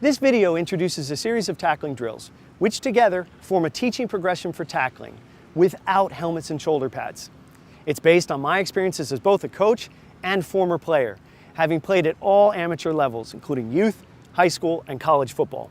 This video introduces a series of tackling drills, which together form a teaching progression for tackling without helmets and shoulder pads. It's based on my experiences as both a coach and former player, having played at all amateur levels, including youth, high school, and college football.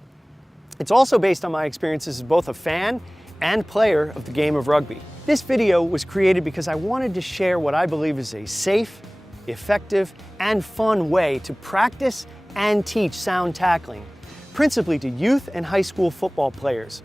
It's also based on my experiences as both a fan and player of the game of rugby. This video was created because I wanted to share what I believe is a safe, effective, and fun way to practice and teach sound tackling, principally to youth and high school football players.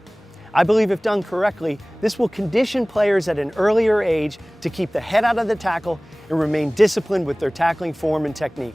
I believe if done correctly, this will condition players at an earlier age to keep the head out of the tackle and remain disciplined with their tackling form and technique.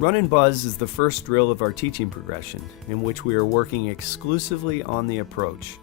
Run and Buzz is the first drill of our teaching progression, in which we are working exclusively on the approach.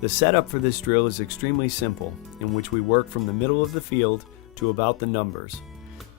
The setup for this drill is extremely simple, in which we work from the middle of the field to about the numbers.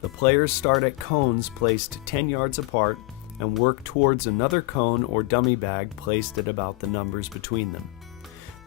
The players start at cones placed 10 yards apart and work towards another cone or dummy bag placed at about the numbers between them.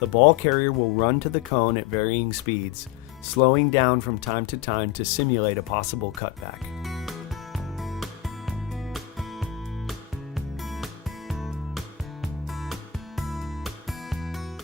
The ball carrier will run to the cone at varying speeds, slowing down from time to time to simulate a possible cutback.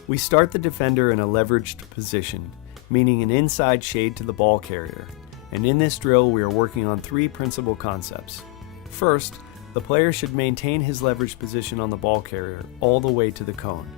We start the defender in a leveraged position, meaning an inside shade to the ball carrier. And in this drill, we are working on three principal concepts. First, the player should maintain his leveraged position on the ball carrier all the way to the cone.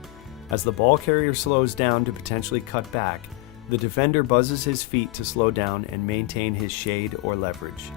As the ball carrier slows down to potentially cut back, the defender buzzes his feet to slow down and maintain his shade or leverage.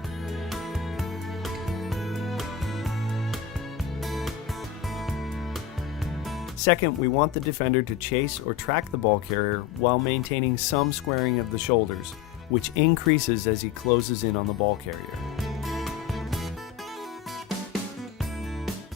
Second, we want the defender to chase or track the ball carrier while maintaining some squaring of the shoulders, which increases as he closes in on the ball carrier.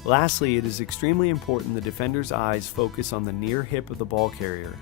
Lastly, it is extremely important the defender's eyes focus on the near hip of the ball carrier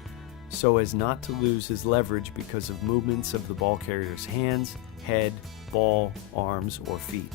so as not to lose his leverage because of movements of the ball carrier's hands, head, ball, arms, or feet.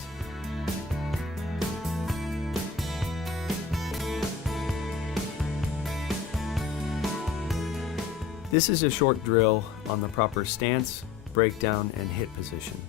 This is a short drill on the proper stance, breakdown, and hit position.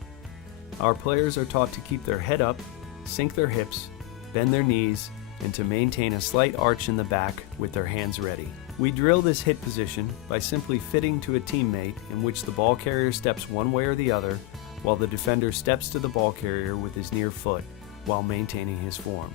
Our players are taught to keep their head up, sink their hips, bend their knees, and to maintain a slight arch in the back with their hands ready. We drill this hit position by simply fitting to a teammate in which the ball carrier steps one way or the other, while the defender steps to the ball carrier with his near foot while maintaining his form.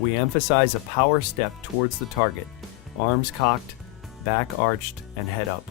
We emphasize a power step towards the target, arms cocked, back arched, and head up.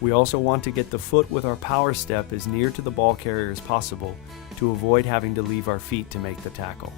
We also want to get the foot with our power step as near to the ball carrier as possible to avoid having to leave our feet to make the tackle.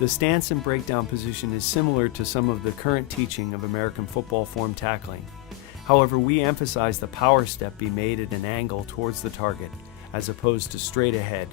The stance and breakdown position is similar to some of the current teaching of American football form tackling. However, we emphasize the power step be made at an angle towards the target as opposed to straight ahead,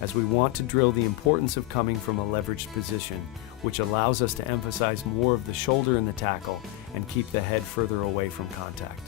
as we want to drill the importance of coming from a leveraged position, which allows us to emphasize more of the shoulder in the tackle and keep the head further away from contact.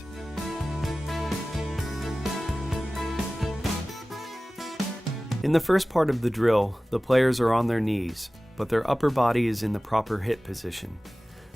In the first part of the drill, the players are on their knees, but their upper body is in the proper hit position.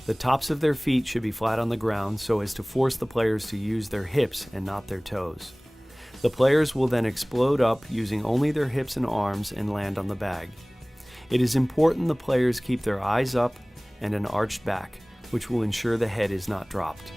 The tops of their feet should be flat on the ground so as to force the players to use their hips and not their toes. The players will then explode up using only their hips and arms and land on the bag. It is important the players keep their eyes up and an arched back, which will ensure the head is not dropped.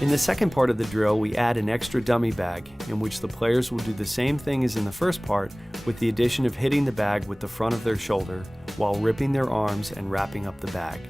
In the second part of the drill, we add an extra dummy bag, in which the players will do the same thing as in the first part, with the addition of hitting the bag with the front of their shoulder while ripping their arms and wrapping up the bag.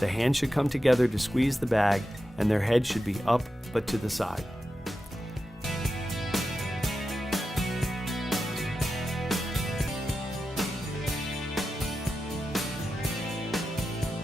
The hands should come together to squeeze the bag, and their head should be up but to the side.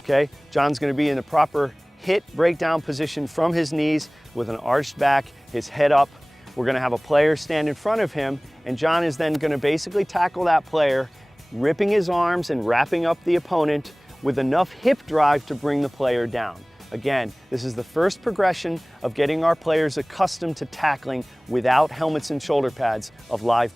Okay, John's going to be in the proper hit breakdown position from his knees with an arched back, his head up. We're going to have a player stand in front of him, and John is then going to basically tackle that player, ripping his arms and wrapping up the opponent with enough hip drive to bring the player down. Again, this is the first progression of getting our players accustomed to tackling without helmets and shoulder pads of live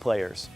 players.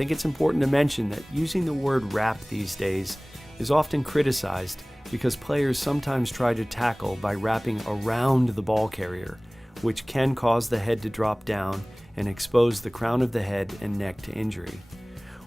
think it's important to mention that using the word wrap these days is often criticized because players sometimes try to tackle by wrapping around the ball carrier, which can cause the head to drop down and expose the crown of the head and neck to injury.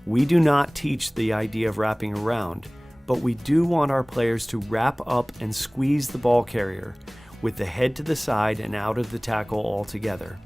We do not teach the idea of wrapping around, but we do want our players to wrap up and squeeze the ball carrier with the head to the side and out of the tackle altogether.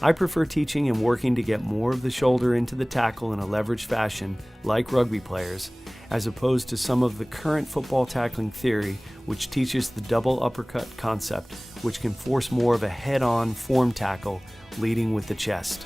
I prefer teaching and working to get more of the shoulder into the tackle in a leveraged fashion like rugby players, as opposed to some of the current football tackling theory which teaches the double uppercut concept, which can force more of a head-on form tackle leading with the chest.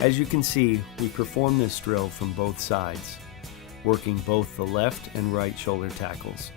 As you can see, we perform this drill from both sides, working both the left and right shoulder tackles.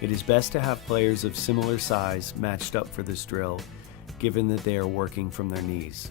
It is best to have players of similar size matched up for this drill, given that they are working from their knees.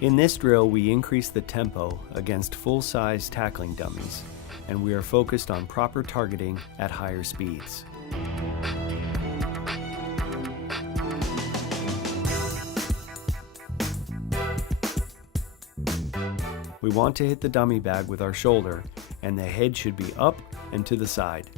In this drill, we increase the tempo against full-size tackling dummies, and we are focused on proper targeting at higher speeds. We want to hit the dummy bag with our shoulder, and the head should be up and to the side.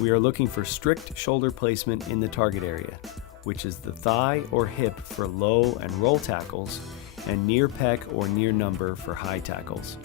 We are looking for strict shoulder placement in the target area, which is the thigh or hip for low and roll tackles, and near pec or near number for high tackles.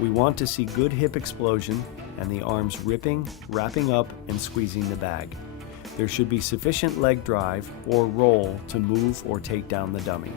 We want to see good hip explosion and the arms ripping, wrapping up, and squeezing the bag. There should be sufficient leg drive or roll to move or take down the dummy.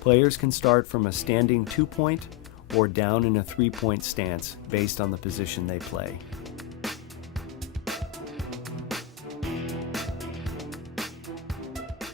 Players can start from a standing 2-point or down in a 3-point stance based on the position they play.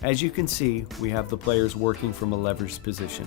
As you can see, we have the players working from a leveraged position,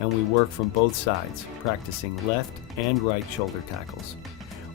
and we work from both sides, practicing left and right shoulder tackles.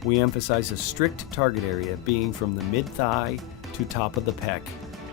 We emphasize a strict target area being from the mid-thigh to top of the pec,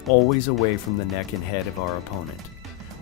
always away from the neck and head of our opponent.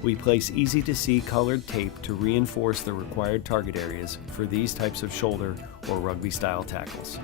We place easy-to-see colored tape to reinforce the required target areas for these types of shoulder or rugby-style tackles.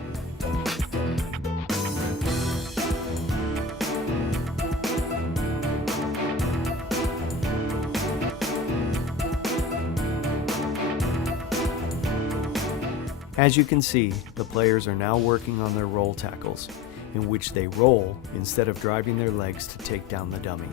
As you can see, the players are now working on their roll tackles, in which they roll instead of driving their legs to take down the dummy.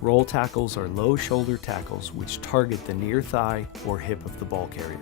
Roll tackles are low shoulder tackles which target the near thigh or hip of the ball carrier.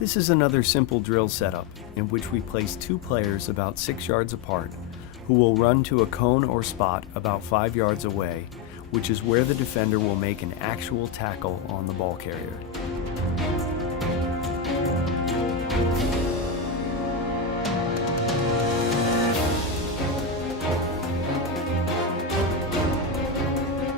This is another simple drill setup in which we place two players about 6 yards apart who will run to a cone or spot about 5 yards away, which is where the defender will make an actual tackle on the ball carrier.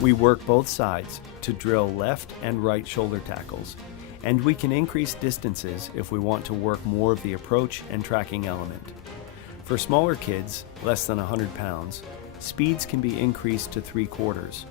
We work both sides to drill left and right shoulder tackles, and we can increase distances if we want to work more of the approach and tracking element. For smaller kids, less than 100 pounds, speeds can be increased to 3/4.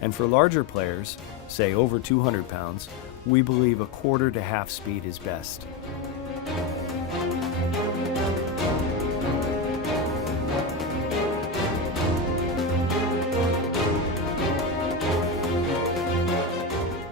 And for larger players, say over 200 pounds, we believe 1/4 to half speed is best.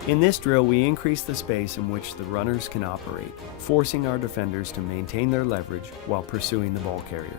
In this drill, we increase the space in which the runners can operate, forcing our defenders to maintain their leverage while pursuing the ball carrier.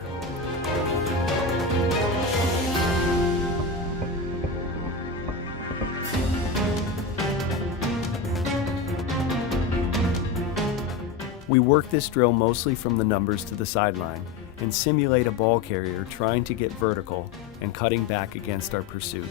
We work this drill mostly from the numbers to the sideline and simulate a ball carrier trying to get vertical and cutting back against our pursuit.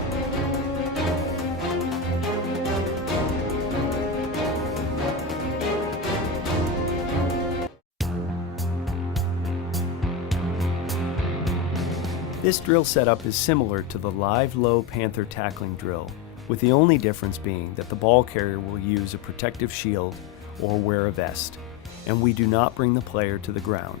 This drill setup is similar to the live low Panther tackling drill, with the only difference being that the ball carrier will use a protective shield or wear a vest, and we do not bring the player to the ground.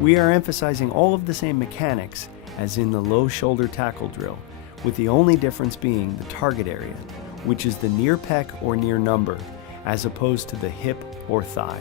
We are emphasizing all of the same mechanics as in the low shoulder tackle drill, with the only difference being the target area, which is the near pec or near number, as opposed to the hip or thigh.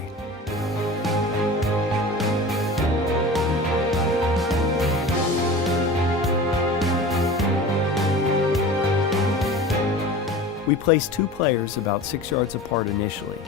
We place two players about 6 yards apart initially,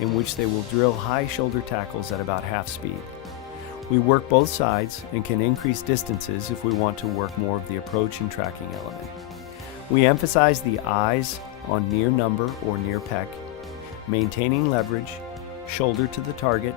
in which they will drill high shoulder tackles at about half speed. We work both sides and can increase distances if we want to work more of the approach and tracking element. We emphasize the eyes on near number or near pec, maintaining leverage, shoulder to the target,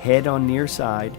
head on near side,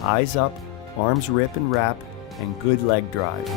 eyes up, arms rip and wrap, and good leg drive.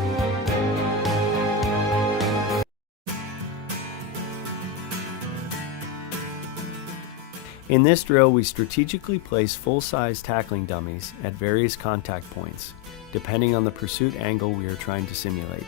In this drill, we strategically place full-size tackling dummies at various contact points, depending on the pursuit angle we are trying to simulate.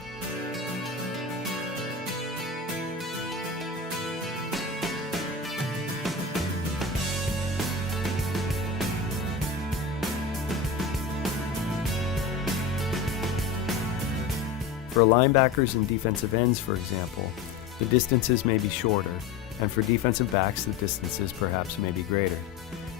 For linebackers and defensive ends, for example, the distances may be shorter, and for defensive backs, the distances perhaps may be greater.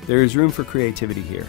There is room for creativity here.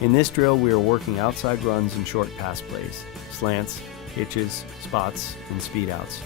In this drill, we are working outside runs and short pass plays, slants, hitches, spots, and speed outs.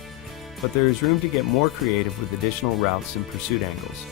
But there is room to get more creative with additional routes and pursuit angles.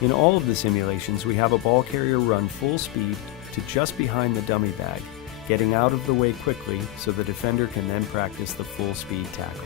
In all of the simulations, we have a ball carrier run full speed to just behind the dummy bag, getting out of the way quickly so the defender can then practice the full speed tackle.